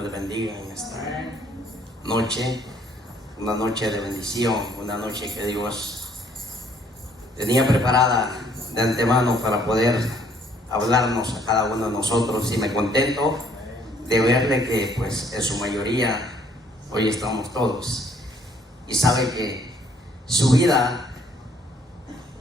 Dios les bendiga en esta noche, una noche de bendición, una noche que Dios tenía preparada de antemano para poder hablarnos a cada uno de nosotros, y me contento de verle que pues en su mayoría hoy estamos todos, y sabe que su vida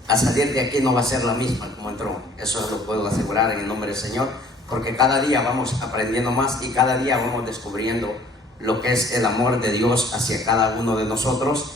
a salir de aquí no va a ser la misma como entró. Eso lo puedo asegurar en el nombre del Señor, porque cada día vamos aprendiendo más y cada día vamos descubriendo lo que es el amor de Dios hacia cada uno de nosotros.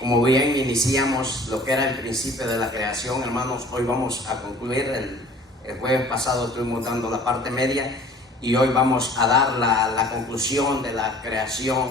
Como bien iniciamos lo que era el principio de la creación, hermanos, hoy vamos a concluir. El jueves pasado estuvimos dando la parte media y hoy vamos a dar la conclusión de la creación.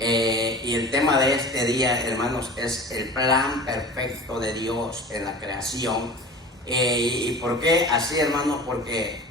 Y el tema de este día, hermanos, es el plan perfecto de Dios en la creación. ¿Y por qué así, hermanos? Porque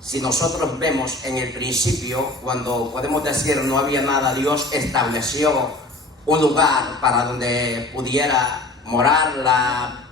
si nosotros vemos en el principio, cuando podemos decir no había nada, Dios estableció un lugar para donde pudiera morar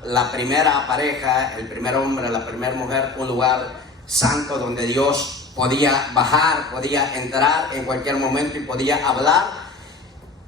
la primera pareja, el primer hombre, la primera mujer, un lugar santo donde Dios podía bajar, podía entrar en cualquier momento y podía hablar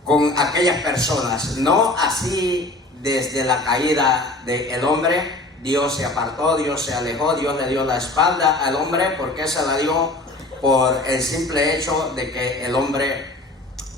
con aquellas personas. No así desde la caída del hombre. Dios se apartó, Dios se alejó, Dios le dio la espalda al hombre. ¿Por qué se la dio? Por el simple hecho de que el hombre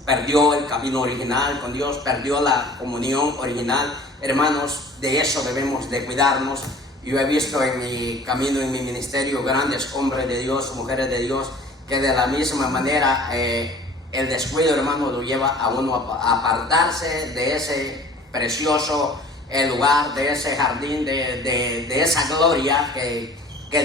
perdió el camino original con Dios, perdió la comunión original. Hermanos, de eso debemos de cuidarnos. Yo he visto en mi camino, en mi ministerio, grandes hombres de Dios, mujeres de Dios, que de la misma manera el descuido, hermano, lo lleva a uno a apartarse de ese precioso lugar, de ese jardín, de esa gloria que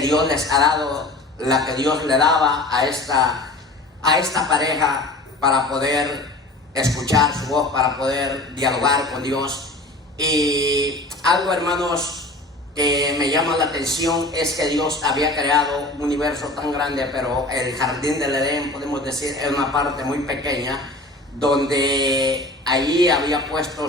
Dios les ha dado, la que Dios le daba a esta pareja, para poder escuchar su voz, para poder dialogar con Dios. Y algo, hermanos, que me llama la atención es que Dios había creado un universo tan grande, pero el jardín del Edén, podemos decir, es una parte muy pequeña, donde allí había puesto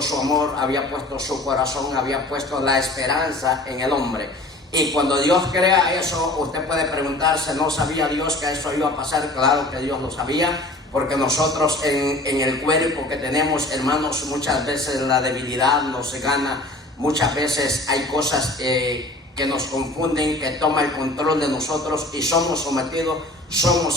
su amor, había puesto su corazón, había puesto la esperanza en el hombre. Y cuando Dios crea eso, usted puede preguntarse, ¿no sabía Dios que eso iba a pasar? Claro que Dios lo sabía, porque nosotros en el cuerpo que tenemos, hermanos, muchas veces la debilidad nos gana. Muchas veces hay cosas que nos confunden, que toman el control de nosotros y somos sometidos, somos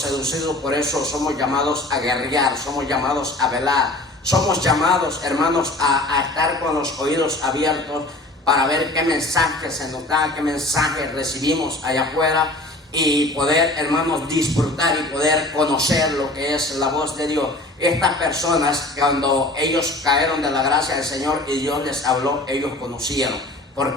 seducidos. Por eso somos llamados a guerrear, somos llamados a velar, somos llamados, hermanos, a estar con los oídos abiertos para ver qué mensaje se nos da, qué mensaje recibimos allá afuera, y poder, hermanos, disfrutar y poder conocer lo que es la voz de Dios. Estas personas, cuando ellos cayeron de la gracia del Señor y Dios les habló, ellos conocieron. ¿Por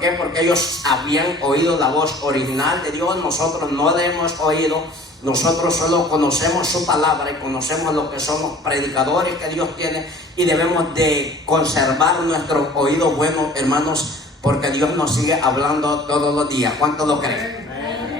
qué? Porque ellos habían oído la voz original de Dios. Nosotros no la hemos oído. Nosotros solo conocemos su palabra y conocemos lo que somos, predicadores que Dios tiene, y debemos de conservar nuestro oído bueno, hermanos, porque Dios nos sigue hablando todos los días. ¿Cuánto lo creen?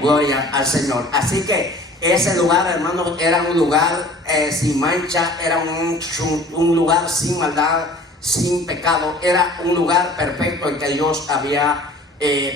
Gloria al Señor. Así que ese lugar, hermanos, era un lugar sin mancha, era un lugar sin maldad, sin pecado. Era un lugar perfecto el que Dios había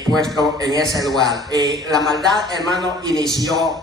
puesto en ese lugar. La maldad, hermano, inició,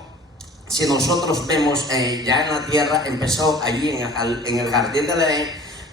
si nosotros vemos ya en la tierra, empezó allí en el jardín del Edén,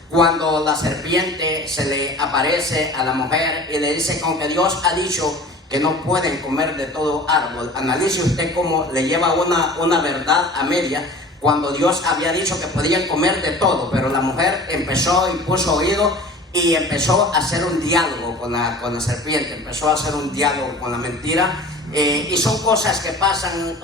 cuando la serpiente se le aparece a la mujer y le dice, con que Dios ha dicho que no pueden comer de todo árbol. Analice usted cómo le lleva una verdad a media, cuando Dios había dicho que podían comer de todo. Pero la mujer empezó y puso oído y empezó a hacer un diálogo con la serpiente, empezó a hacer un diálogo con la mentira. Y son cosas que pasan.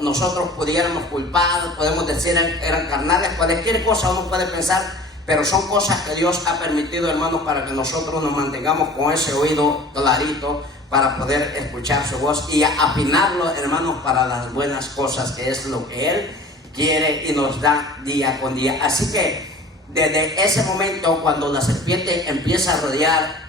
Nosotros pudiéramos culpar, podemos decir eran carnales, cualquier cosa uno puede pensar, pero son cosas que Dios ha permitido, hermanos, para que nosotros nos mantengamos con ese oído clarito, para poder escuchar su voz y afinarlo, hermanos, para las buenas cosas, que es lo que Él quiere y nos da día con día. Así que desde ese momento, cuando la serpiente empieza a rodear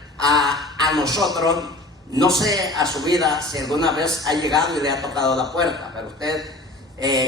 a nosotros, no sé a su vida si alguna vez ha llegado y le ha tocado la puerta, pero usted,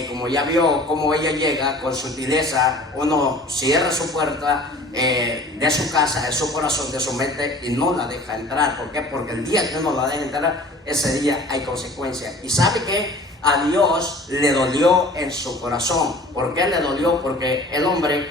como ya vio cómo ella llega con sutileza, uno cierra su puerta de su casa, de su corazón, de su mente, y no la deja entrar. ¿Por qué? Porque el día que uno la deja entrar, ese día hay consecuencias. Y sabe que a Dios le dolió en su corazón. ¿Por qué le dolió? Porque el hombre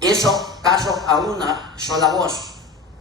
hizo caso a una sola voz.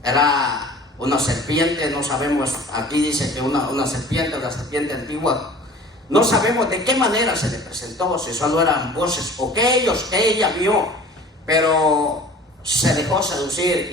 Era una serpiente, no sabemos, aquí dice que una serpiente, la serpiente antigua. No sabemos de qué manera se le presentó, si solo eran voces o que ella vio, pero se dejó seducir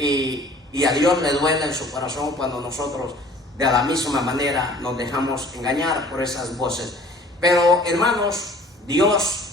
y a Dios le duele en su corazón cuando nosotros de la misma manera nos dejamos engañar por esas voces. Pero hermanos, Dios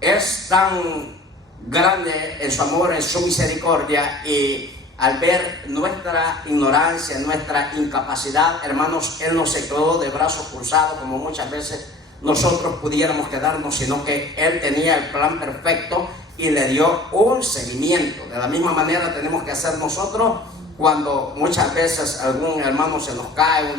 es tan grande en su amor, en su misericordia, y al ver nuestra ignorancia, nuestra incapacidad, hermanos, Él no se quedó de brazos cruzados como muchas veces nosotros pudiéramos quedarnos, sino que Él tenía el plan perfecto y le dio un seguimiento. De la misma manera tenemos que hacer nosotros cuando muchas veces algún hermano se nos cae, un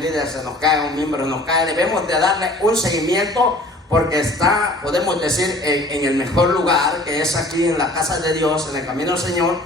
líder se nos cae, un miembro se nos cae. Debemos de darle un seguimiento porque está, podemos decir, en el mejor lugar, que es aquí en la casa de Dios, en el camino del Señor,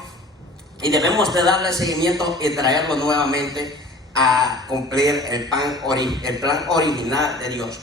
y debemos de darle seguimiento y traerlo nuevamente a cumplir el plan original de Dios.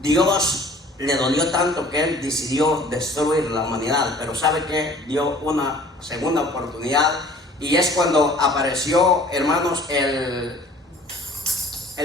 Dios le dolió tanto que Él decidió destruir la humanidad, pero ¿sabe qué? Dio una segunda oportunidad, y es cuando apareció, hermanos, el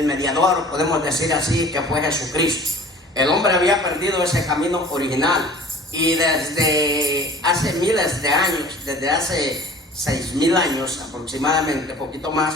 mediador, podemos decir así, que fue Jesucristo. El hombre había perdido ese camino original, y desde hace miles de años, desde hace 6,000 años aproximadamente, poquito más,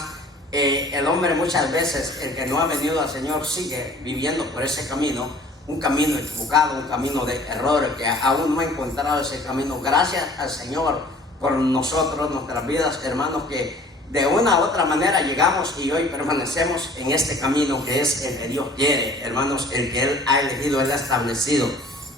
el hombre muchas veces, el que no ha venido al Señor, sigue viviendo por ese camino, un camino equivocado, un camino de error, que aún no ha encontrado ese camino. Gracias al Señor por nosotros, nuestras vidas, hermanos, que de una u otra manera llegamos y hoy permanecemos en este camino que es el que Dios quiere, hermanos, el que Él ha elegido, Él ha establecido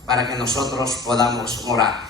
para que nosotros podamos morar.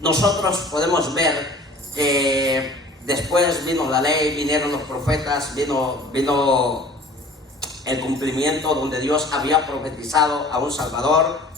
Nosotros podemos ver que después vino la ley, vinieron los profetas, vino el cumplimiento donde Dios había profetizado a un Salvador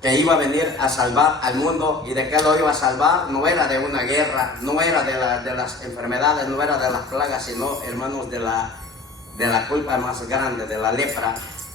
que iba a venir a salvar al mundo. ¿Y de qué lo iba a salvar? No era de una guerra, no era de las enfermedades, no era de las plagas, sino, hermanos, de la culpa más grande, de la lepra,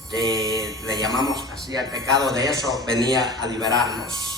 que le llamamos así al pecado. De eso venía a liberarnos.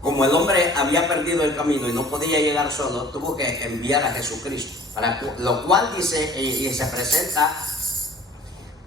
Como el hombre había perdido el camino y no podía llegar solo, tuvo que enviar a Jesucristo, para lo cual dice y se presenta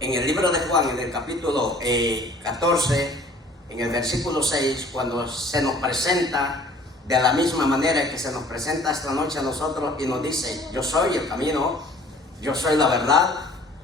en el libro de Juan, en el capítulo 14, en el versículo 6, cuando se nos presenta de la misma manera que se nos presenta esta noche a nosotros, y nos dice: yo soy el camino, yo soy la verdad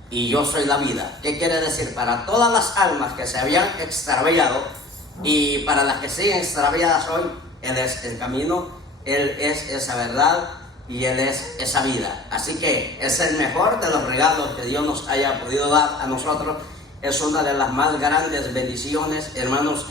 y yo soy la vida. ¿Qué quiere decir? Para todas las almas que se habían extraviado y para las que siguen extraviadas hoy, Él es el camino, Él es esa verdad y Él es esa vida. Así que es el mejor de los regalos que Dios nos haya podido dar a nosotros. Es una de las más grandes bendiciones, hermanos,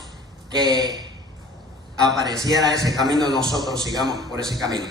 que apareciera ese camino y nosotros sigamos por ese camino.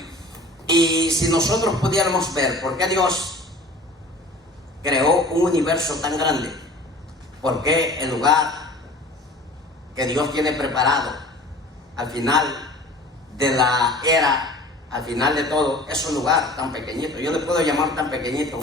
Y si nosotros pudiéramos ver por qué Dios creó un universo tan grande, por qué el lugar que Dios tiene preparado al final de la era, al final de todo, es un lugar tan pequeñito. Yo le puedo llamar tan pequeñito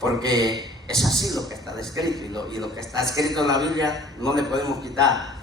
porque es así lo que está descrito, y lo que está escrito en la Biblia no le podemos quitar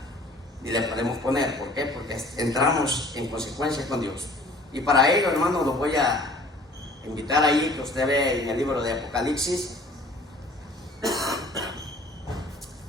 ni le podemos poner. ¿Por qué? Porque entramos en consecuencia con Dios. Y para ello, hermano, lo voy a invitar ahí, que usted ve en el libro de Apocalipsis,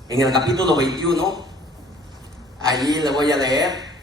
en el capítulo 21. Allí le voy a leer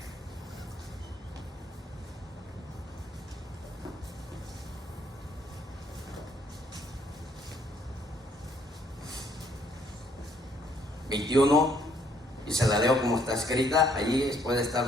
y se la leo como está escrita. Allí puede estar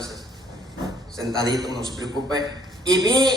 sentadito, no se preocupe. Y vi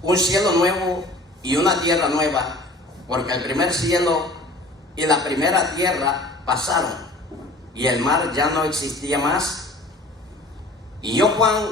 un cielo nuevo y una tierra nueva, porque el primer cielo y la primera tierra pasaron, y el mar ya no existía más. Y yo, Juan,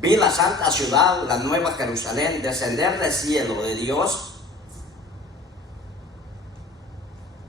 vi la santa ciudad, la nueva Jerusalén, descender del cielo de Dios,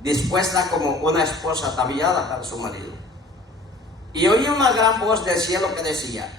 dispuesta como una esposa ataviada para su marido. Y oí una gran voz del cielo que decía: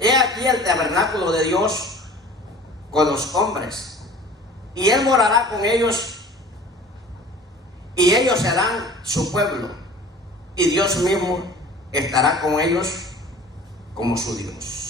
he aquí el tabernáculo de Dios con los hombres, y Él morará con ellos, y ellos serán su pueblo, y Dios mismo estará con ellos como su Dios.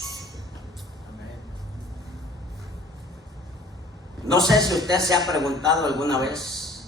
No sé si usted se ha preguntado alguna vez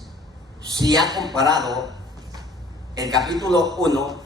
si ha comparado el capítulo 1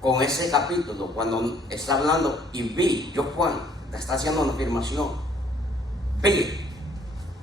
con ese capítulo, cuando está hablando y vi, yo Juan, está haciendo una afirmación, vi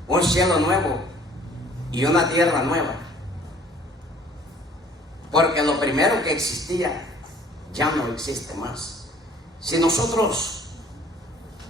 un cielo nuevo y una tierra nueva, porque lo primero que existía ya no existe más. Si nosotros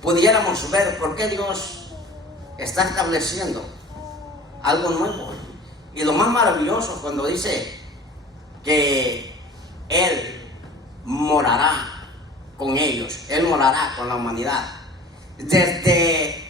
pudiéramos ver por qué Dios está estableciendo algo nuevo, y lo más maravilloso cuando dice que Él morará con ellos, Él morará con la humanidad. Desde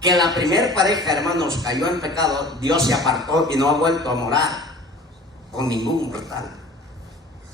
que la primera pareja, hermanos, cayó en pecado, Dios se apartó y no ha vuelto a morar con ningún mortal.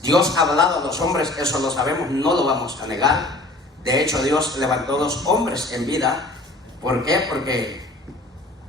Dios ha hablado a los hombres, eso lo sabemos, no lo vamos a negar. De hecho, Dios levantó 2 hombres en vida. ¿Por qué? Porque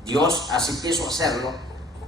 Dios así quiso hacerlo.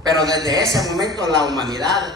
Pero desde ese momento la humanidad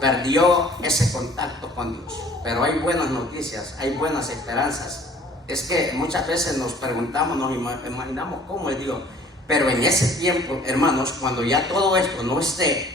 perdió ese contacto con Dios. Pero hay buenas noticias, hay buenas esperanzas. Es que muchas veces nos preguntamos, nos imaginamos cómo es Dios. Pero en ese tiempo, hermanos, cuando ya todo esto no esté,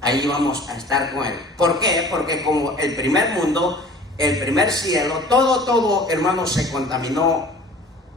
ahí vamos a estar con Él. ¿Por qué? Porque como el primer mundo, el primer cielo, todo, hermanos, se contaminó.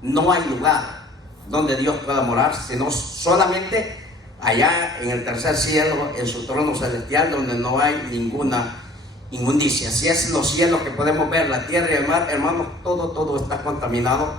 No hay lugar donde Dios pueda morar, sino solamente allá en el tercer cielo, en su trono celestial, donde no hay ninguna inmundicia. Si es los cielos que podemos ver, la tierra y el mar, hermanos, todo está contaminado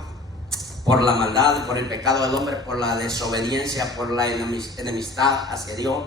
por la maldad, por el pecado del hombre, por la desobediencia, por la enemistad hacia Dios.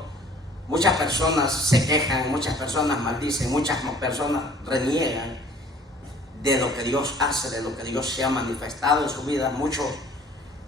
Muchas personas se quejan, muchas personas maldicen, muchas personas reniegan de lo que Dios hace, de lo que Dios se ha manifestado en su vida. Muchos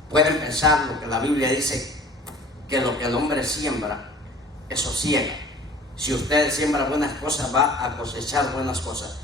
pueden pensar lo que la Biblia dice, que lo que el hombre siembra, eso ciega. Si usted siembra buenas cosas, va a cosechar buenas cosas.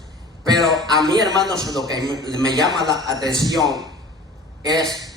Pero a mí, hermanos, lo que me llama la atención es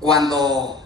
cuando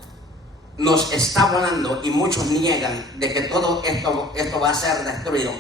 nos está hablando y muchos niegan de que todo esto va a ser destruido.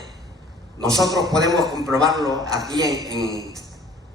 Nosotros podemos comprobarlo aquí en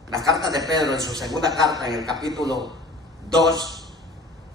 las cartas de Pedro, en su segunda carta, en el capítulo 2,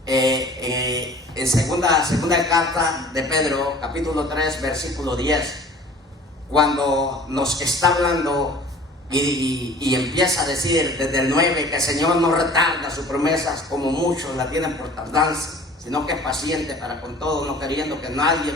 en segunda carta de Pedro, capítulo 3, versículo 10, cuando nos está hablando y empieza a decir desde el 9 que el Señor no retarda sus promesas como muchos la tienen por tardanza, sino que es paciente para con todo, no queriendo que nadie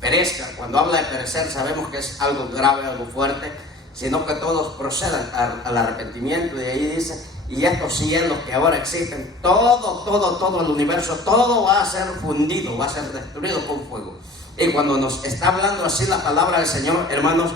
perezca. Cuando habla de perecer, sabemos que es algo grave, algo fuerte, sino que todos procedan al arrepentimiento. Y ahí dice, y estos cielos que ahora existen, todo el universo, todo va a ser fundido, va a ser destruido con fuego. Y cuando nos está hablando así la palabra del Señor, hermanos,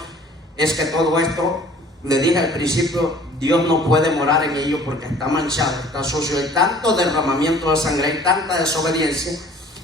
es que todo esto, le dije al principio, Dios no puede morar en ello porque está manchado, está sucio, hay tanto derramamiento de sangre, hay tanta desobediencia.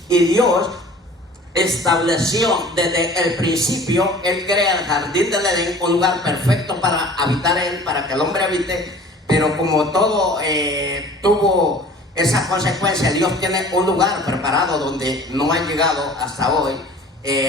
Y Dios estableció desde el principio, Él crea el jardín del Edén, un lugar perfecto para habitar Él, para que el hombre habite. Pero como todo tuvo esa consecuencia, Dios tiene un lugar preparado donde no ha llegado hasta hoy,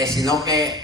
sino que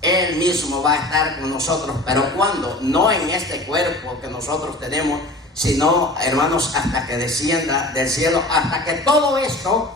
Él mismo va a estar con nosotros. Pero ¿cuándo? No en este cuerpo que nosotros tenemos, sino, hermanos, hasta que descienda del cielo, hasta que todo esto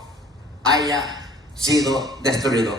haya sido destruido.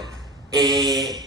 Y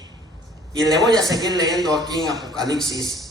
le voy a seguir leyendo aquí en Apocalipsis,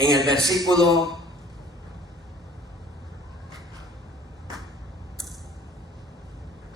en el versículo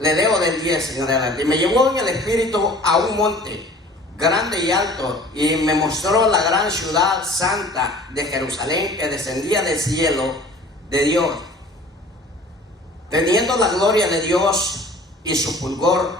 le leo del 10 en adelante. Y me llevó en el espíritu a un monte grande y alto, y me mostró la gran ciudad santa de Jerusalén, que descendía del cielo de Dios, teniendo la gloria de Dios, y su fulgor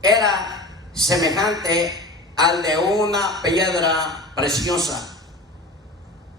era semejante al de una piedra preciosa,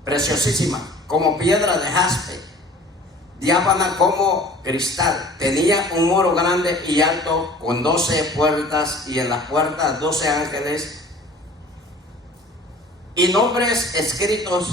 preciosísima, como piedra de jaspe, diáfana como cristal. Tenía un muro grande y alto con 12 puertas, y en las puertas 12 ángeles, y nombres escritos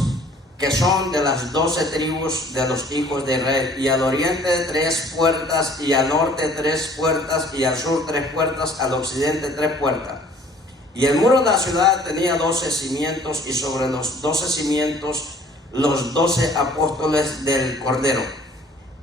que son de las 12 tribus de los hijos de Israel, y al oriente 3 puertas, y al norte 3 puertas, y al sur 3 puertas, al occidente 3 puertas. Y el muro de la ciudad tenía 12 cimientos, y sobre los 12 cimientos los 12 apóstoles del Cordero.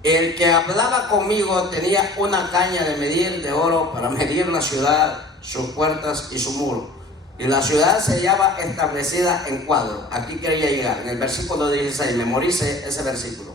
El que hablaba conmigo tenía una caña de medir de oro para medir la ciudad, sus puertas y su muro. Y la ciudad se hallaba establecida en cuadro. Aquí quería llegar, en el versículo 16, memorice ese versículo.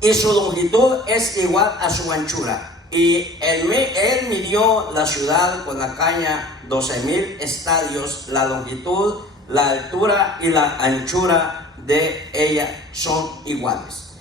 Y su longitud es igual a su anchura. Y él midió la ciudad con la caña 12,000 estadios. La longitud, la altura y la anchura de ella son iguales.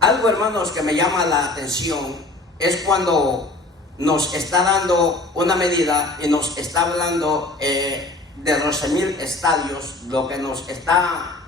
Algo, hermanos, que me llama la atención es cuando nos está dando una medida y nos está hablando de 12,000 estadios, lo que nos está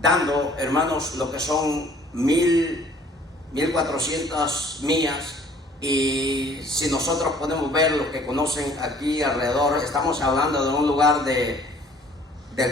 dando, hermanos, lo que son 1,400 millas. Y si nosotros podemos ver lo que conocen aquí alrededor, estamos hablando de un lugar del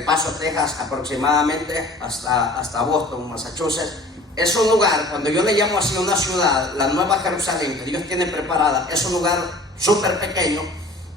Paso, Texas, aproximadamente hasta Boston, Massachusetts. Es un lugar, cuando yo le llamo así una ciudad, la Nueva Jerusalén que Dios tiene preparada, es un lugar súper pequeño.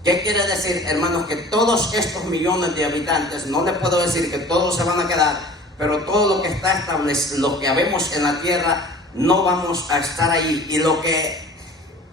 ¿Qué quiere decir, hermanos? Que todos estos millones de habitantes, no le puedo decir que todos se van a quedar, pero todo lo que está establecido, lo que habemos en la tierra, no vamos a estar ahí. Y lo que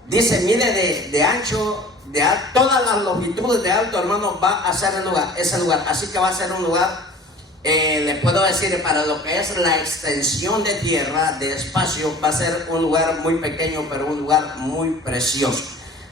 dice, mide de ancho, todas las longitudes de alto, hermanos, va a ser ese lugar. Así que va a ser un lugar, les puedo decir, para lo que es la extensión de tierra, de espacio, va a ser un lugar muy pequeño, pero un lugar muy precioso.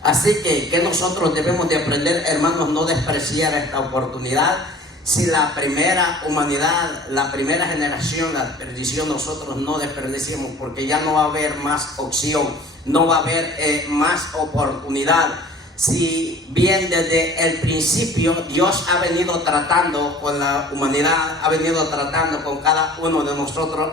Así que nosotros debemos de aprender, hermanos, no despreciar esta oportunidad. Si la primera humanidad, la primera generación la desperdició, nosotros no desperdiciemos, porque ya no va a haber más opción, no va a haber más oportunidad. Si bien desde el principio Dios ha venido tratando con la humanidad, ha venido tratando con cada uno de nosotros.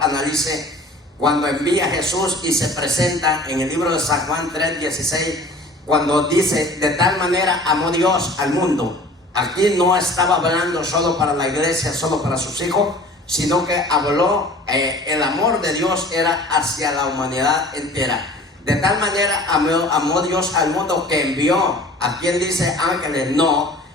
Analice cuando envía a Jesús y se presenta en el libro de San Juan 3:16, cuando dice, de tal manera amó Dios al mundo. Aquí no estaba hablando solo para la iglesia, solo para sus hijos, sino que habló, el amor de Dios era hacia la humanidad entera. De tal manera amó Dios al mundo que envió, ¿a quién dice ángeles? No,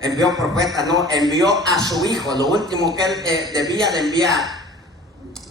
envió profetas, no, envió a su Hijo, lo último que él debía de enviar,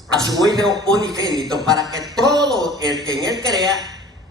a su Hijo unigénito, para que todo el que en él crea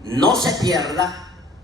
no se pierda.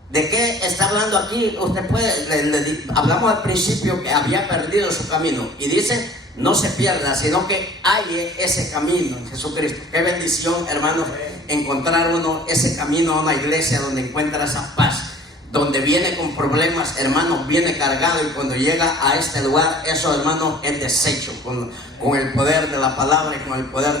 ¿De qué está hablando aquí? Usted puede, hablamos al principio que había perdido su camino, y dice, no se pierda, sino que halle ese camino en Jesucristo. Qué bendición, hermanos, encontrar uno ese camino a una iglesia donde encuentra esa paz, donde viene con problemas, hermanos, viene cargado, y cuando llega a este lugar, eso, hermanos, es deshecho con el poder de la palabra y con el poder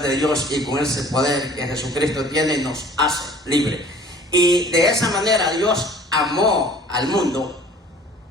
de Dios, y con ese poder que Jesucristo tiene y nos hace libre. Y de esa manera Dios amó al mundo,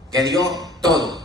que dio todo.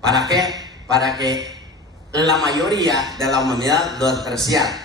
¿Para qué? Para que la mayoría de la humanidad lo despreciara.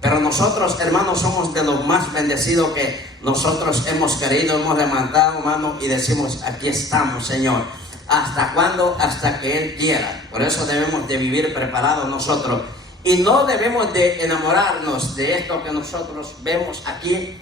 Pero nosotros, hermanos, somos de los más bendecidos, que nosotros hemos querido, hemos levantado mano y decimos, aquí estamos, Señor. ¿Hasta cuándo? Hasta que Él quiera. Por eso debemos de vivir preparados nosotros. Y no debemos de enamorarnos de esto que nosotros vemos aquí,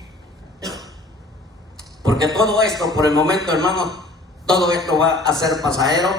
porque todo esto, por el momento, hermanos, todo esto va a ser pasajero.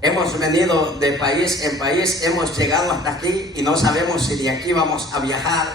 Hemos venido de país en país, hemos llegado hasta aquí y no sabemos si de aquí vamos a viajar,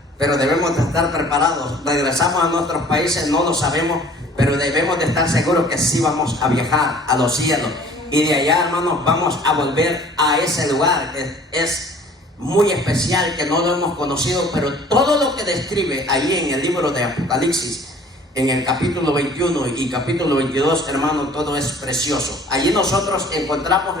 pero debemos de estar preparados. Regresamos a nuestros países, no lo sabemos, pero debemos de estar seguros que sí vamos a viajar a los cielos. Y de allá, hermanos, vamos a volver a ese lugar que es muy especial, que no lo hemos conocido, pero todo lo que describe ahí en el libro de Apocalipsis, en el capítulo 21 y capítulo 22, hermanos, todo es precioso. Allí nosotros encontramos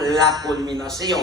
la culminación.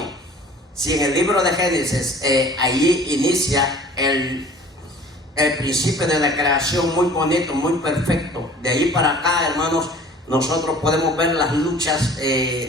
Si en el libro de Génesis, allí inicia el principio de la creación muy bonito, muy perfecto. De ahí para acá, hermanos, nosotros podemos ver las luchas,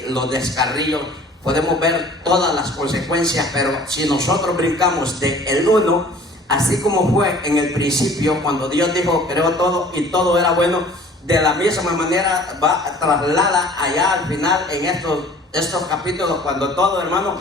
los descarríos, podemos ver todas las consecuencias, pero si nosotros brincamos del 1, así como fue en el principio, cuando Dios dijo, creó todo y todo era bueno, de la misma manera va traslada allá al final en estos capítulos, cuando todo, hermano,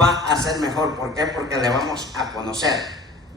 va a ser mejor. ¿Por qué? Porque le vamos a conocer.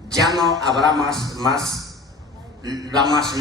Ya no habrá más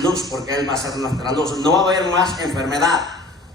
luz, porque Él va a ser nuestra luz. No va a haber más enfermedad,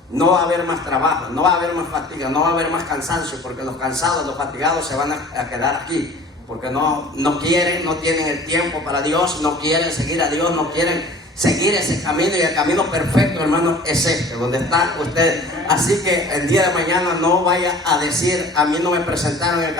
no va a haber más trabajo, no va a haber más fatiga, no va a haber más cansancio, porque los cansados, los fatigados se van a quedar aquí, porque no quieren, no tienen el tiempo para Dios, no quieren seguir a Dios, no quieren seguir ese camino, y el camino perfecto, hermano, es este, donde está usted. Así que el día de mañana no vaya a decir, a mí no me presentaron el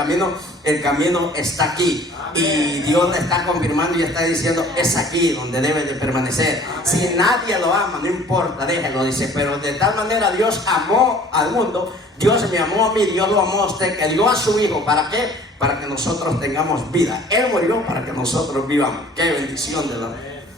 camino está aquí. Y Dios le está confirmando y está diciendo, es aquí donde debe de permanecer. Si nadie lo ama, no importa, déjelo, dice, pero de tal manera Dios amó al mundo, Dios me amó a mí, Dios lo amó a usted, que dio a su Hijo. ¿Para qué? Para que nosotros tengamos vida. Él murió para que nosotros vivamos. Qué bendición de los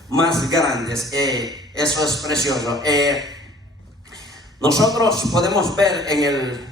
más grandes. Eso es precioso. Nosotros podemos ver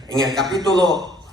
en el capítulo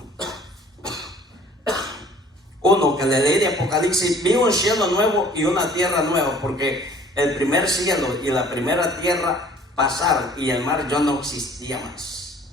1 que le leí de Apocalipsis: vi un cielo nuevo y una tierra nueva, porque el primer cielo y la primera tierra pasaron y el mar ya no existía más.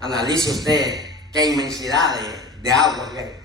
Analice usted qué inmensidad de agua que hay.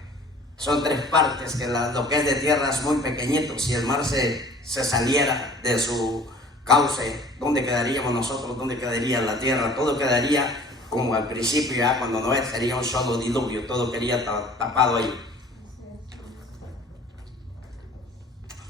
Son 3 partes, que lo que es de tierra es muy pequeñito. Si el mar se saliera de su cauce, ¿dónde quedaríamos nosotros? ¿Dónde quedaría la tierra? Todo quedaría como al principio, ya cuando Noé, sería un solo diluvio, todo quedaría tapado ahí.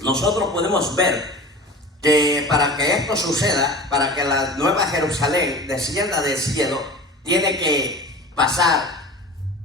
Nosotros podemos ver que para que esto suceda, para que la nueva Jerusalén descienda del cielo, tiene que pasar,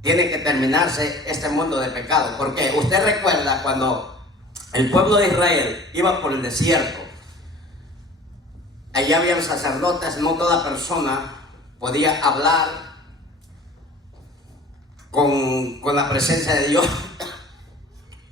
tiene que terminarse este mundo de pecado. Porque usted recuerda cuando el pueblo de Israel iba por el desierto, allá habían sacerdotes, no toda persona podía hablar con la presencia de Dios.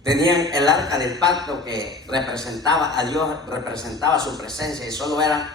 Tenían el arca del pacto que representaba a Dios, representaba su presencia, y solo eran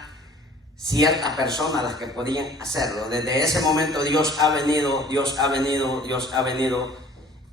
ciertas personas las que podían hacerlo. Desde ese momento Dios ha venido,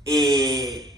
y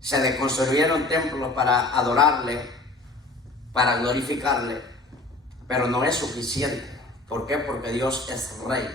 se le construyeron templos para adorarle, para glorificarle, pero no es suficiente. ¿Por qué? Porque Dios es Rey,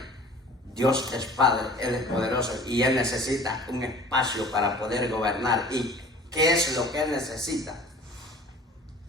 Dios es Padre, Él es poderoso, y Él necesita un espacio para poder gobernar. ¿Y qué es lo que Él necesita?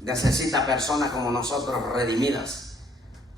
Necesita personas como nosotros, redimidas.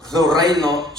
Su reino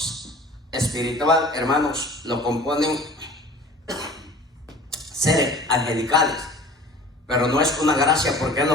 espiritual, hermanos, lo componen seres angelicales, pero no es una gracia, porque Él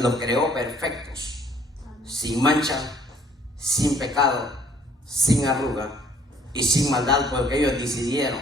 los creó perfectos, sin mancha, sin pecado, sin arruga y sin maldad, porque ellos decidieron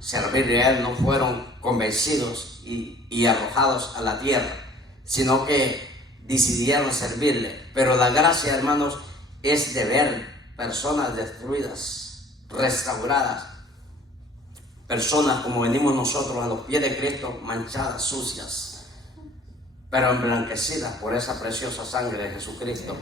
servirle a Él. No fueron convencidos y arrojados a la tierra, sino que decidieron servirle. Pero la gracia, hermanos, es de ver personas destruidas, restauradas, personas como venimos nosotros a los pies de Cristo, manchadas, sucias, pero emblanquecidas por esa preciosa sangre de Jesucristo.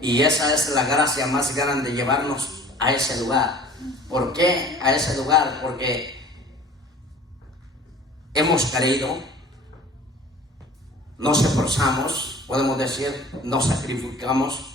Y esa es la gracia más grande, llevarnos a ese lugar. ¿Por qué a ese lugar? Porque hemos creído, nos esforzamos, podemos decir, nos sacrificamos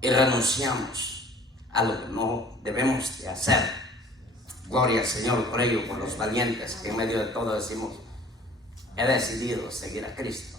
y renunciamos a lo que no debemos de hacer. Gloria al Señor por ello, por los valientes que en medio de todo decimos: he decidido seguir a Cristo,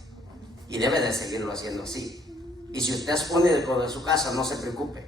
y debe de seguirlo haciendo así. Y si usted es único de su casa, no se preocupe,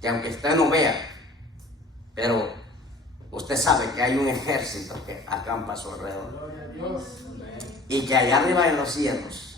que aunque usted no vea, pero usted sabe que hay un ejército que acampa a su alrededor, y que allá arriba en los cielos,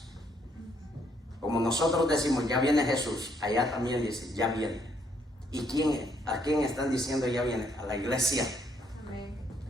como nosotros decimos, ya viene Jesús, allá también dice, ya viene. ¿Y a quién están diciendo ya viene? A la iglesia.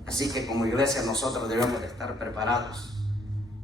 Así que como iglesia nosotros debemos de estar preparados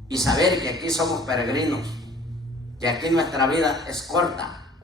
y saber que aquí somos peregrinos, que aquí nuestra vida es corta.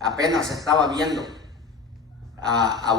Apenas estaba viendo a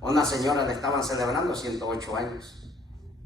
una señora, le estaban celebrando 108 años.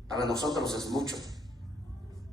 Para nosotros es mucho,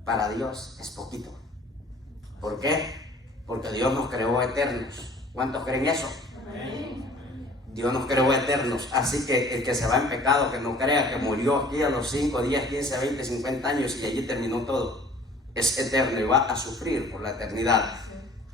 para Dios es poquito. ¿Por qué? Porque Dios nos creó eternos. ¿Cuántos creen eso? Amén. Dios nos creó eternos. Así que el que se va en pecado, que no crea que murió aquí a los 5, 10, 15, 20, 50 años y allí terminó todo, es eterno y va a sufrir por la eternidad.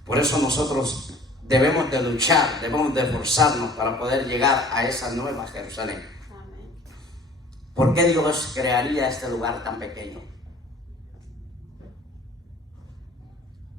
Por eso nosotros debemos de luchar, debemos de esforzarnos para poder llegar a esa nueva Jerusalén. ¿Por qué Dios crearía este lugar tan pequeño?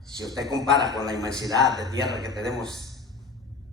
Si usted compara con la inmensidad de tierra que tenemos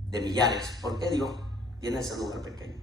de millares, ¿por qué Dios tiene ese lugar pequeño?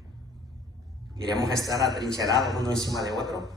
¿Iremos a estar atrincherados uno encima de otro?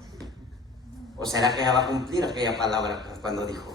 ¿O será que ella va a cumplir aquella palabra cuando dijo?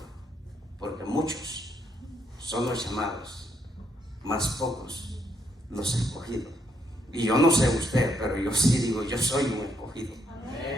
Porque muchos son los llamados, más pocos los escogidos. Y yo no sé usted, pero yo sí digo, yo soy un escogido.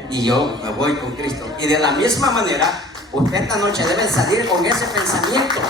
Y yo me voy con Cristo. Y de la misma manera, usted esta noche debe salir con ese pensamiento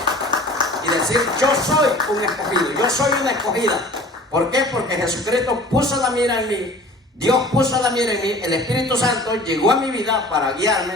y decir, yo soy un escogido, yo soy una escogida. ¿Por qué? Porque Jesucristo puso la mira en mí, Dios puso la mira en mí, el Espíritu Santo llegó a mi vida para guiarme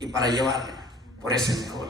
y para llevarme por ese mejor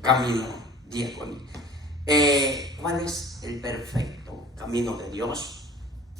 camino diácono. ¿Cuál es el perfecto camino de Dios?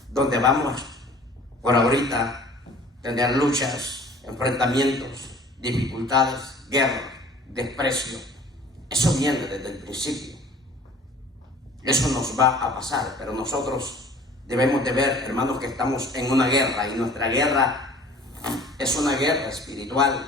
Donde vamos por ahorita tener luchas, enfrentamientos, dificultades, guerra, desprecio. Eso viene desde el principio. Eso nos va a pasar, pero nosotros debemos de ver, hermanos, que estamos en una guerra, y nuestra guerra es una guerra espiritual,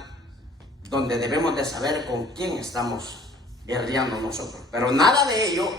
donde debemos de saber con quién estamos guerreando nosotros. Pero nada de ello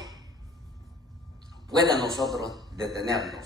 puede a nosotros detenernos.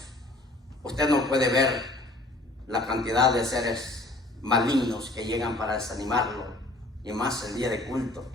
Usted no puede ver la cantidad de seres malignos que llegan para desanimarlo, y más el día de culto.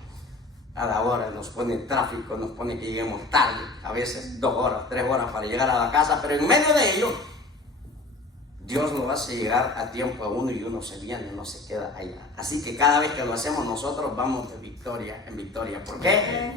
A la hora nos pone tráfico, nos pone que lleguemos tarde, a veces 2 horas, 3 horas para llegar a la casa, pero en medio de ello Dios lo hace llegar a tiempo a uno y uno se viene, no se queda allá. Así que cada vez que lo hacemos nosotros vamos de victoria en victoria. ¿Por qué?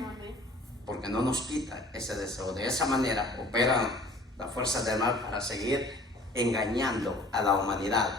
Porque no nos quita ese deseo. De esa manera operan las fuerzas del mal para seguir engañando a la humanidad.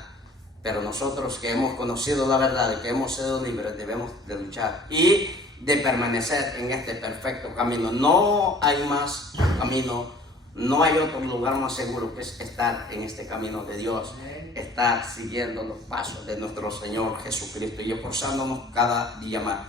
Pero nosotros que hemos conocido la verdad y que hemos sido libres debemos de luchar y de permanecer en este perfecto camino. No hay más camino. No hay otro lugar más seguro que es estar en este camino de Dios, estar siguiendo los pasos de nuestro Señor Jesucristo y esforzándonos cada día más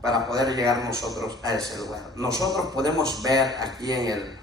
para poder llegar nosotros a ese lugar. Nosotros podemos ver aquí en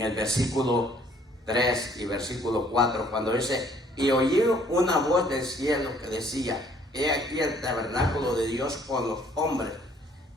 el versículo 3 y versículo 4, cuando dice, y oí una voz del cielo que decía, he aquí el tabernáculo de Dios con los hombres,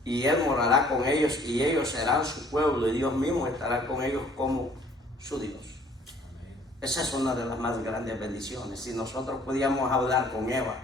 y Él morará con ellos, y ellos serán su pueblo, y Dios mismo estará con ellos como su Dios. Esa es una de las más grandes bendiciones. Si nosotros pudiéramos hablar con Eva,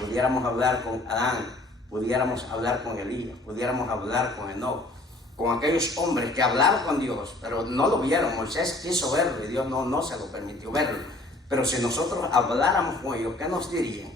pudiéramos hablar con Adán, pudiéramos hablar con Elías, pudiéramos hablar con Enoc, con aquellos hombres que hablaron con Dios, pero no lo vieron. Moisés quiso verlo y Dios no se lo permitió verlo. Pero si nosotros habláramos con ellos, ¿qué nos dirían?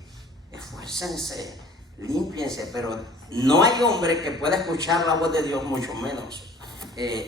Esfuércense, límpiense, pero no hay hombre que pueda escuchar la voz de Dios, mucho menos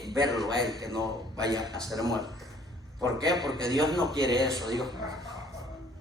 verlo a Él, que no vaya a ser muerto. ¿Por qué? Porque Dios no quiere eso. Dios,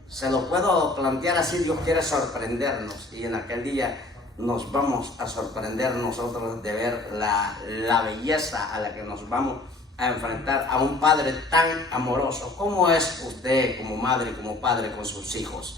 se lo puedo plantear así, Dios quiere sorprendernos, y en aquel día nos vamos a sorprender nosotros de ver la belleza a la que nos vamos a enfrentar a un Padre tan amoroso. ¿Cómo es usted como madre y como padre con sus hijos?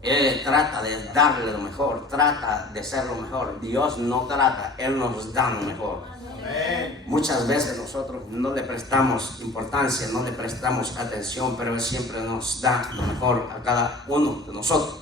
Él trata de darle lo mejor, trata de ser lo mejor. Dios no trata, Él nos da lo mejor. Amén. Muchas veces nosotros no le prestamos importancia, no le prestamos atención, pero Él siempre nos da lo mejor a cada uno de nosotros.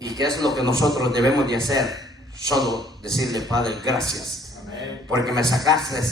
¿Y qué es lo que nosotros debemos de hacer? Solo decirle, Padre, gracias. Amén. Porque me sacaste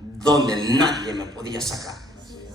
donde nadie me podía sacar.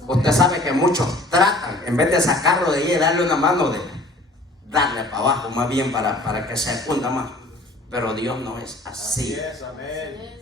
Usted sabe que muchos tratan, en vez de sacarlo de ahí y darle una mano, de darle para abajo, más bien para que se hunda más. Pero Dios no es así.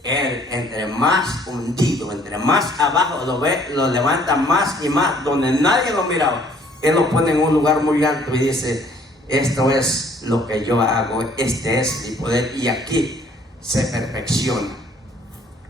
Él, entre más hundido, entre más abajo lo ve, lo levanta más y más, donde nadie lo miraba. Él lo pone en un lugar muy alto y dice, esto es lo que yo hago, este es mi poder, y aquí se perfecciona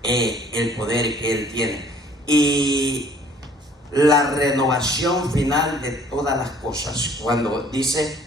el poder que Él tiene. Y la renovación final de todas las cosas, cuando dice,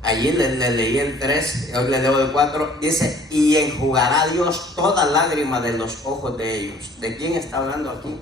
allí le leí el 3, hoy le leo el 4, dice, y enjugará Dios toda lágrima de los ojos de ellos. ¿De quién está hablando aquí?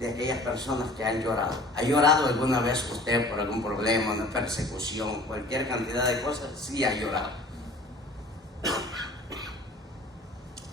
De aquellas personas que han llorado. ¿Ha llorado alguna vez usted por algún problema, una persecución, cualquier cantidad de cosas? Sí, ha llorado.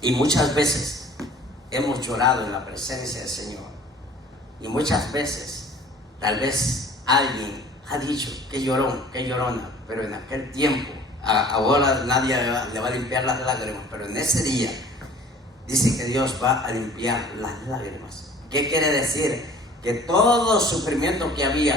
Y muchas veces hemos llorado en la presencia del Señor. Y muchas veces, tal vez alguien ha dicho, qué llorón, qué llorona, pero en aquel tiempo, ahora nadie le va a limpiar las lágrimas, pero en ese día dice que Dios va a limpiar las lágrimas. ¿Qué quiere decir? Que todo sufrimiento que había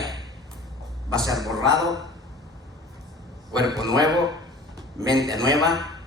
va a ser borrado, cuerpo nuevo, mente nueva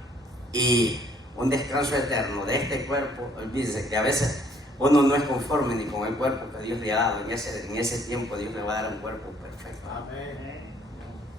y un descanso eterno de este cuerpo. Olvídese que a veces uno no es conforme ni con el cuerpo que Dios le ha dado. En ese tiempo Dios le va a dar un cuerpo perfecto.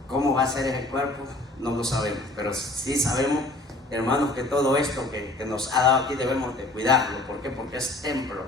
¿Cómo va a ser ese cuerpo? No lo sabemos, pero sí sabemos, hermanos, que todo esto que nos ha dado aquí debemos de cuidarlo. ¿Por qué? Porque es templo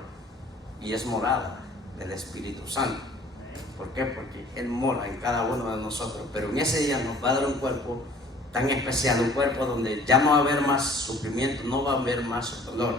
y es morada del Espíritu Santo. ¿Por qué? Porque Él mora en cada uno de nosotros, pero en ese día nos va a dar un cuerpo tan especial, un cuerpo donde ya no va a haber más sufrimiento, no va a haber más dolor.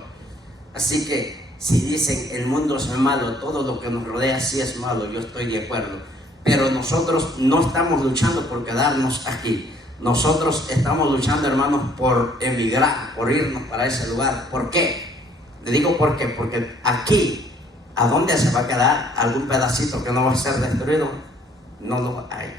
Así que si dicen el mundo es malo, todo lo que nos rodea sí es malo, yo estoy de acuerdo, pero nosotros no estamos luchando por quedarnos aquí. Nosotros estamos luchando, hermanos, por emigrar, por irnos para ese lugar. ¿Por qué? Le digo por qué, porque aquí, ¿a dónde se va a quedar algún pedacito que no va a ser destruido? No lo hay.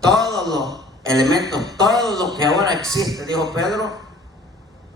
Todos los elementos, todo lo que ahora existe, dijo Pedro,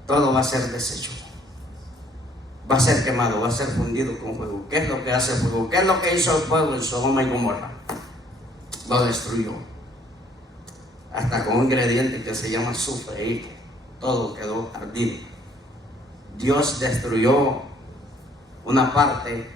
todo va a ser deshecho. Va a ser quemado, va a ser fundido con fuego. ¿Qué es lo que hace el fuego? ¿Qué es lo que hizo el fuego en Sodoma y Gomorra? Lo destruyó. Hasta con un ingrediente que se llama azufre, y todo quedó ardido. Dios destruyó una parte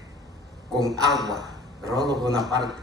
con agua, pero solo con una parte.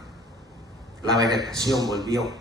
La vegetación volvió,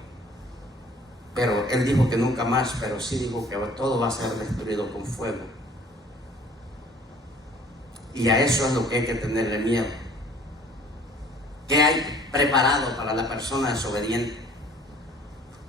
pero Él dijo que nunca más, pero sí dijo que todo va a ser destruido con fuego. Y a eso es lo que hay que tenerle miedo. ¿Qué hay preparado para la persona desobediente?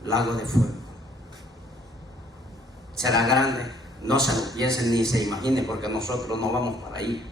Lago de fuego. Será grande, no se lo piensen ni se imaginen, porque nosotros no vamos para ahí.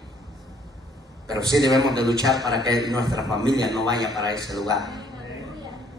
Pero sí debemos de luchar para que nuestra familia no vaya para ese lugar.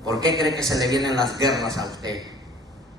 ¿Por qué cree que se le vienen las guerras a usted?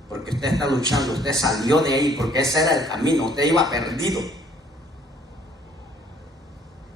Porque usted está luchando, usted salió de ahí, porque ese era el camino, usted iba perdido.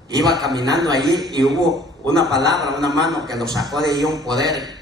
Iba caminando allí y hubo una palabra, una mano que lo sacó de ahí, un poder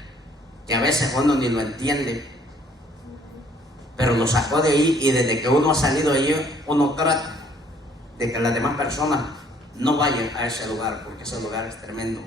que a veces uno ni lo entiende, pero lo sacó de ahí, y desde que uno ha salido de ahí, uno trata de que las demás personas no vayan a ese lugar, porque ese lugar es tremendo.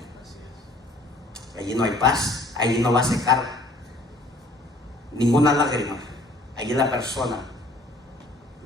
Allí no hay paz, allí no va a secar ninguna lágrima, allí la persona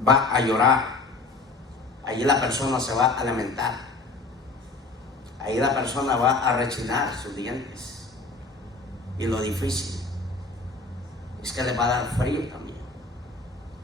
va a llorar, allí la persona se va a lamentar, ahí la persona va a rechinar sus dientes. Y lo difícil es que les va a dar frío también.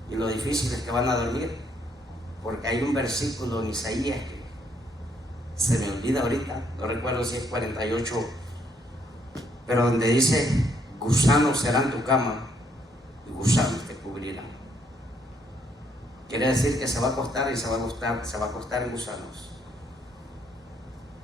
Y lo difícil es que van a dormir, porque hay un versículo en Isaías que se me olvida ahorita, no recuerdo si es 48, pero donde dice: gusanos serán tu cama y gusanos te cubrirán. Quiere decir que se va a acostar y se va a acostar en gusanos.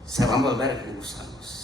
Se va a envolver en gusanos.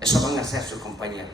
Eso van a ser sus compañeros.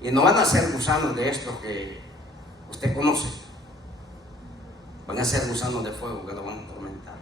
Y no van a ser gusanos de estos que usted conoce. Van a ser gusanos de fuego que lo van a atormentar.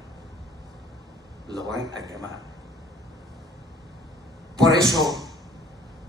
Lo van a quemar. Por eso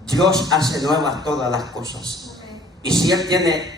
Dios hace nuevas todas las cosas. Y si Él tiene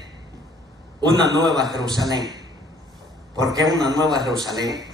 una nueva Jerusalén, ¿por qué una nueva Jerusalén?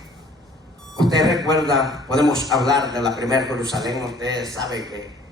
Usted recuerda, podemos hablar de la primera Jerusalén. Usted sabe que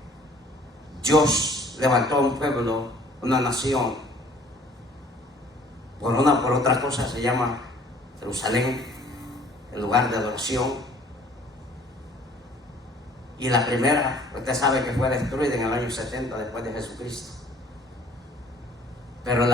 Dios levantó a un pueblo, una nación, por otra cosa se llama Jerusalén, el lugar de adoración. Y la primera, usted sabe que fue destruida en el año 70 después de Jesucristo. Pero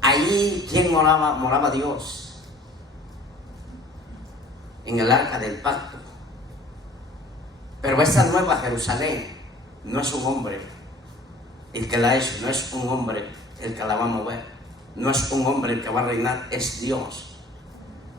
ahí, ¿quién moraba? Moraba Dios, en el arca del pacto. Pero esa nueva Jerusalén no es un hombre el que la ha hecho, no es un hombre el que la va a mover, no es un hombre el que va a reinar, es Dios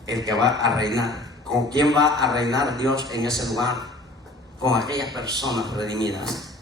el que va a reinar. ¿Con quién va a reinar Dios en ese lugar? Con aquellas personas redimidas,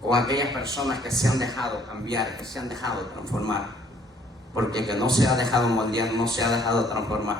con aquellas personas que se han dejado cambiar, que se han dejado transformar. Porque el que no se ha dejado moldear, no se ha dejado transformar,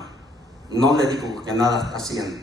no le digo que nada está haciendo,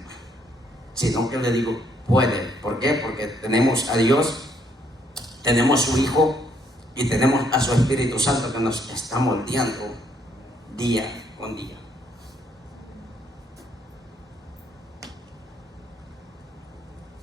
sino que le digo, puede. ¿Por qué? Porque tenemos a Dios, tenemos su Hijo y tenemos a su Espíritu Santo que nos está moldeando día con día.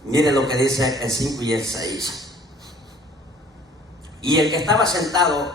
Mire lo que dice el 5 y el 6. Y el que estaba sentado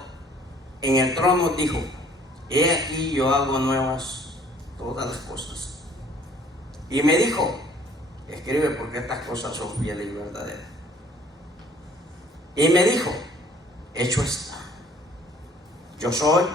en el trono dijo, he aquí yo hago nuevas todas las cosas. Y me dijo, escribe porque estas cosas son fieles y verdaderas. Y me dijo, hecho está. Yo soy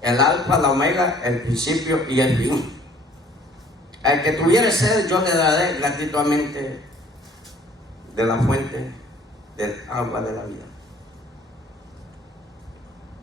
el alfa, la omega, el principio y el fin. Al que tuviere sed, yo le daré gratuitamente de la fuente del agua de la vida.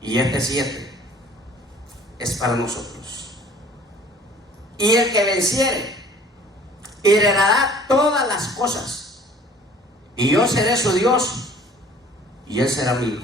Y este 7 es para nosotros. Y el que venciere heredará todas las cosas, y yo seré su Dios y él será mi hijo.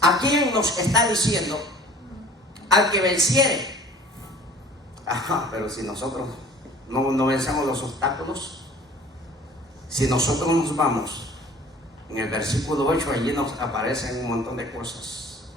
¿A quién nos está diciendo? Al que venciere. Ajá, pero si nosotros no vencemos los obstáculos, si nosotros nos vamos, en el versículo 8 allí nos aparecen un montón de cosas,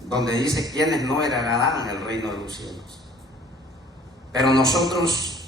donde dice quienes no heredarán el reino de los cielos. Pero nosotros,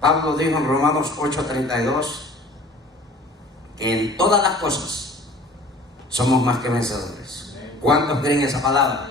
Pablo dijo en Romanos 8:32, que en todas las cosas somos más que vencedores. ¿Cuántos creen esa palabra?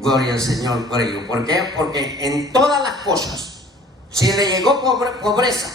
Gloria al Señor por ello. ¿Por qué? Porque en todas las cosas, si le llegó pobreza,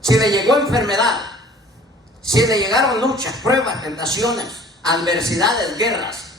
si le llegó enfermedad, si le llegaron luchas, pruebas, tentaciones, adversidades, guerras,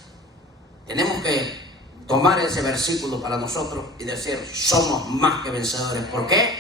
tenemos que tomar ese versículo para nosotros y decir, somos más que vencedores. ¿Por qué?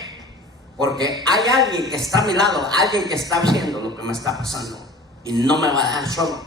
Porque hay alguien que está a mi lado, alguien que está viendo lo que me está pasando y no me va a dejar solo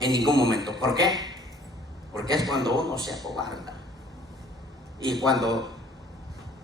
en ningún momento. ¿Por qué? Porque es cuando uno se acobarda y cuando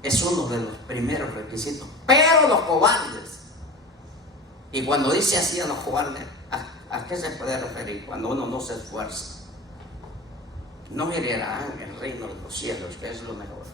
es uno de los primeros requisitos. Pero los cobardes, y cuando dice así a los cobardes, ¿a qué se puede referir? Cuando uno no se esfuerza, no heredarán el reino de los cielos, que es lo mejor.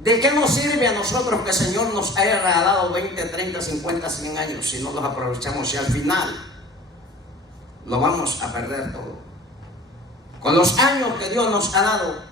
¿De qué nos sirve a nosotros que el Señor nos haya regalado 20, 30, 50, 100 años si no los aprovechamos y al final lo vamos a perder todo? Con los años que Dios nos ha dado,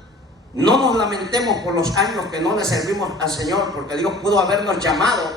no nos lamentemos por los años que no le servimos al Señor, porque Dios pudo habernos llamado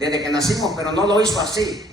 desde que nacimos, pero no lo hizo así.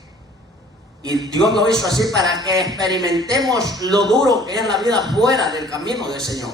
Y Dios lo hizo así para que experimentemos lo duro que es la vida fuera del camino del Señor.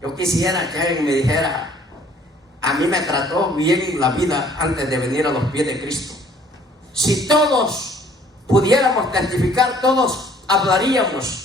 Yo quisiera que alguien me dijera, a mí me trató bien la vida antes de venir a los pies de Cristo. Si todos pudiéramos testificar, todos hablaríamos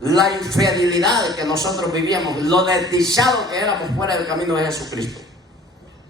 la infidelidad que nosotros vivíamos, lo desdichado que éramos fuera del camino de Jesucristo.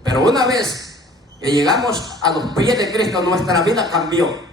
Pero una vez que llegamos a los pies de Cristo, nuestra vida cambió.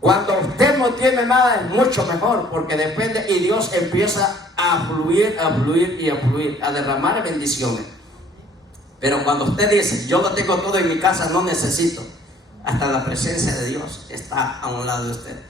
Cuando usted no tiene nada es mucho mejor, porque depende y Dios empieza a fluir, a fluir y a fluir, a derramar bendiciones. Pero cuando usted dice, yo lo tengo todo en mi casa, no necesito, hasta la presencia de Dios está a un lado de usted.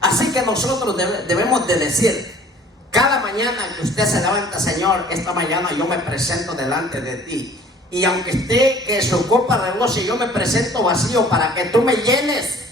Así que nosotros debemos de decir, cada mañana que usted se levanta, Señor, esta mañana yo me presento delante de ti. Y aunque esté que su copa rebose, yo me presento vacío para que tú me llenes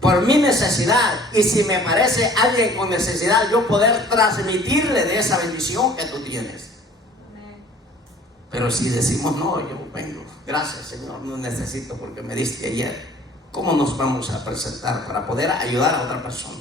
por mi necesidad. Y si me parece alguien con necesidad, yo poder transmitirle de esa bendición que tú tienes. Pero si decimos, no, yo vengo, gracias Señor, no necesito porque me diste ayer, ¿cómo nos vamos a presentar para poder ayudar a otra persona?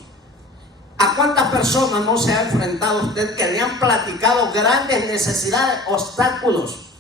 ¿A cuántas personas no se ha enfrentado usted que le han platicado grandes necesidades, obstáculos?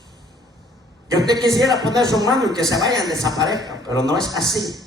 Que usted quisiera poner su mano y que se vayan, desaparezcan, pero no es así.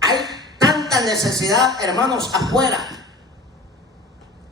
Hay tanta necesidad, hermanos, afuera.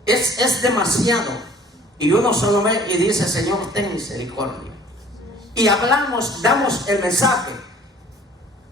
Es demasiado. Y uno solo ve y dice, Señor, ten misericordia. Y hablamos, damos el mensaje.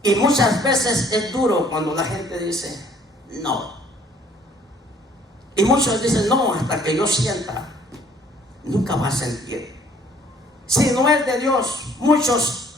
Y muchas veces es duro cuando la gente dice, no. Y muchos dicen, no, hasta que yo sienta. Nunca va a sentir. Si no es de Dios, muchos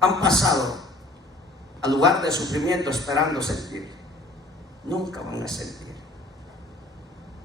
han pasado al lugar de sufrimiento esperando sentir. Nunca van a sentir.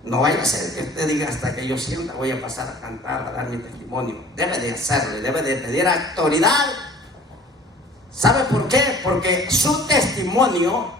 No vaya a ser que usted diga hasta que yo sienta voy a pasar a cantar, a dar mi testimonio. Debe de hacerlo, debe de tener autoridad. ¿Sabe por qué? Porque su testimonio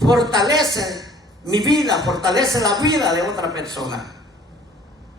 fortalece mi vida, fortalece la vida de otra persona.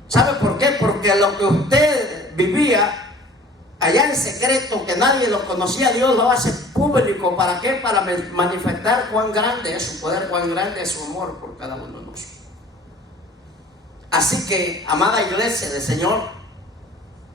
¿Sabe por qué? Porque lo que usted vivía allá en secreto, que nadie lo conocía, Dios lo hace público. ¿Para qué? Para manifestar cuán grande es su poder, cuán grande es su amor por cada uno de nosotros. Así que, amada iglesia del Señor,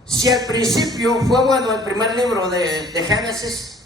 si al principio fue bueno el primer libro de Génesis,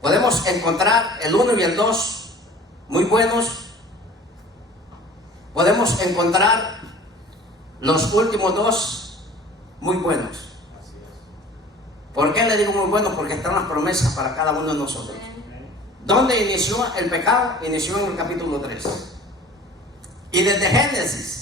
podemos encontrar el 1 y el 2 muy buenos. Podemos encontrar los últimos 2 muy buenos. ¿Por qué le digo muy buenos? Porque están las promesas para cada uno de nosotros. ¿Dónde inició el pecado? Inició en el capítulo 3. Y desde Génesis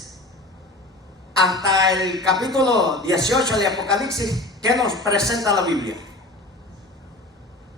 hasta el capítulo 18 de Apocalipsis, ¿qué nos presenta la Biblia?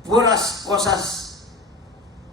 Puras cosas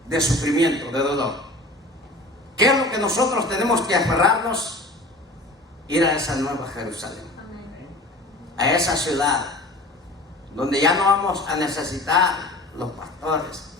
de sufrimiento, de dolor. ¿Qué es lo que nosotros tenemos que aferrarnos? Ir a esa nueva Jerusalén, a esa ciudad donde ya no vamos a necesitar los pastores,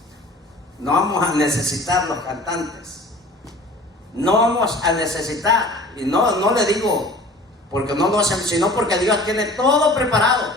no vamos a necesitar los cantantes, no vamos a necesitar, y no le digo porque no lo hacen, sino porque Dios tiene todo preparado.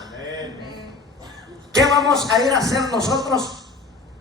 ¿Qué vamos a ir a hacer nosotros?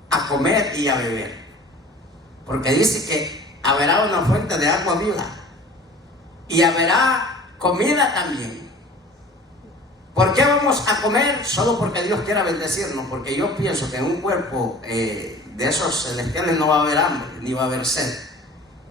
A comer y a beber, porque dice que habrá una fuente de agua viva y habrá comida también. ¿Por qué vamos a comer? Solo porque Dios quiera bendecirnos, porque yo pienso que en un cuerpo de esos celestiales no va a haber hambre, ni va a haber sed.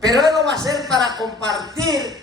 Pero Él lo va a hacer para compartir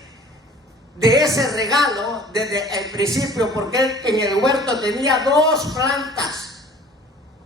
de ese regalo desde el principio, porque Él en el huerto tenía 2 plantas.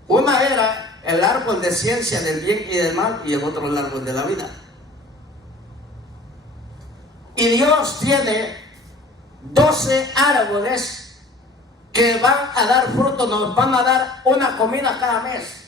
Una era el árbol de ciencia del bien y del mal, y el otro el árbol de la vida. Y Dios tiene 12 árboles que van a dar fruto, nos van a dar una comida cada mes.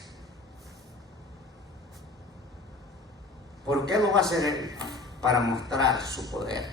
¿Por qué lo va a hacer Él? Para mostrar su poder,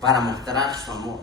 para mostrar su amor,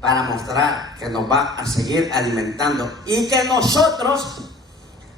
para mostrar que nos va a seguir alimentando y que nosotros,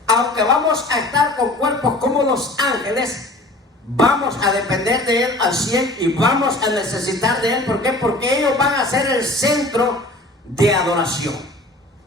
aunque vamos a estar con cuerpos como los ángeles, vamos a depender de Él al 100 y vamos a necesitar de Él. ¿Por qué? Porque ellos van a ser el centro de adoración.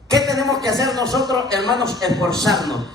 ¿Qué tenemos que hacer nosotros, hermanos? Esforzarnos.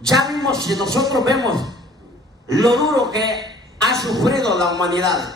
Ya vimos, si nosotros vemos lo duro que ha sufrido la humanidad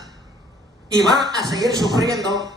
y va a seguir sufriendo,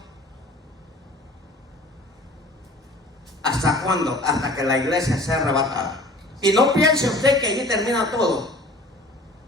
¿hasta cuándo? Hasta que la iglesia sea arrebatada. Y no piense usted que allí termina todo.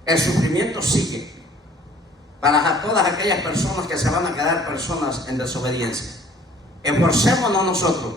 El sufrimiento sigue para todas aquellas personas que se van a quedar personas en desobediencia. Esforcémonos nosotros.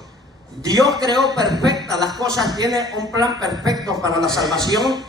Dios creó perfectas las cosas, tiene un plan perfecto para la salvación.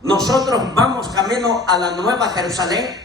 Nosotros vamos camino a la nueva Jerusalén.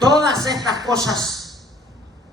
Todas estas cosas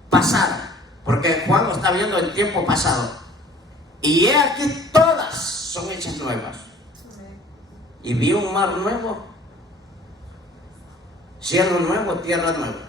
pasaron, porque Juan lo está viendo en tiempo pasado. Y he aquí todas son hechas nuevas. Y vi un mar nuevo, cielo nuevo, tierra nueva.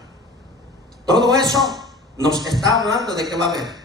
Todo eso nos está hablando de qué va a haber.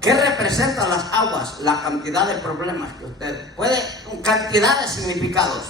¿Qué representan las aguas? La cantidad de problemas que usted puede, cantidad de significados,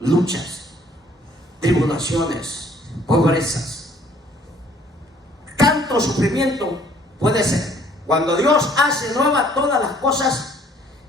luchas, tribulaciones, pobrezas, tanto sufrimiento puede ser. Cuando Dios hace nueva todas las cosas,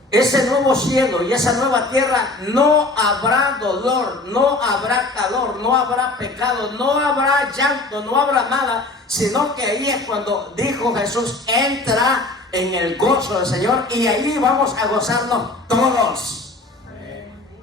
ese nuevo cielo y esa nueva tierra, no habrá dolor, no habrá calor, no habrá pecado, no habrá llanto, no habrá nada, sino que ahí es cuando dijo Jesús: entra en el gozo del Señor, y ahí vamos a gozarnos todos.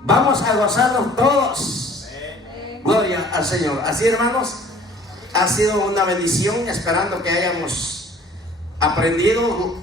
Vamos a gozarnos todos. Gloria al Señor. Así, hermanos, ha sido una bendición, esperando que hayamos aprendido